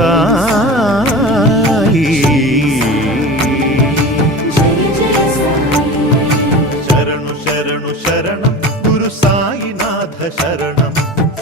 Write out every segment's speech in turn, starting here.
సాయి. శరణు శరణు శరణం గురు సాయినాథ శరణం.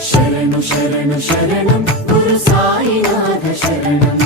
శరణు శరణు శరణం గురు సాయినాథ శరణం.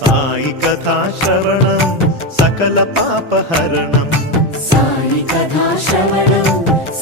సాయి కథా శ్రవణం సకల పాపహరణం. సాయి కథా శ్రవణం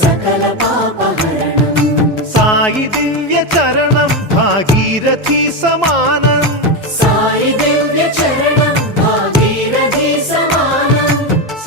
సకల పాపహరణం. సాయి దివ్య చరణం భాగీరథి సమానం. సాయి దివ్య చరణం భాగీరథి సమానం.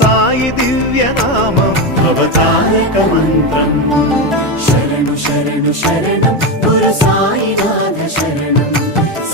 సాయి దివ్య నామం భవతారక మంత్రం. శరణు శరణు శరణం గురు సాయినాథ శరణం.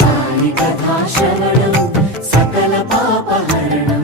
సాయి కథా శ్రవణం సకల పాపహరణం.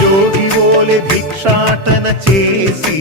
జోగివోలె భిక్షాటన చేసి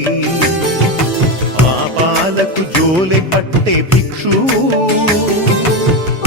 పాపాలకు జోలె పట్టే భిక్షు.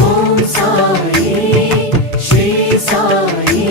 ఓం సాయి శ్రీ సాయి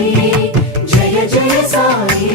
జయ జయ సాయి.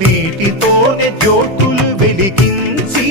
నీటితోనే జ్యోతులు వెలిగించి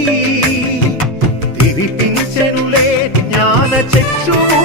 తిరిపించెనులే జ్ఞాన చక్షువు.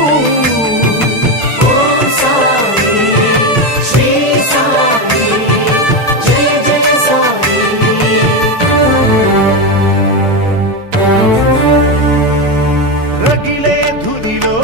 ఓం సాయి శ్రీ సాయి జయ జయ సాయి. రగిలే ధునిలో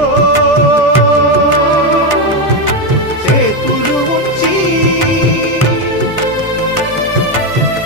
చేతులు ఉంచి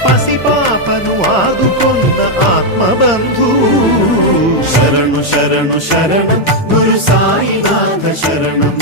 పసిపాపను ఆదుకొన్న ఆత్మబంధు. శరణు శరణు శరణం గురు సాయినాథ శరణం.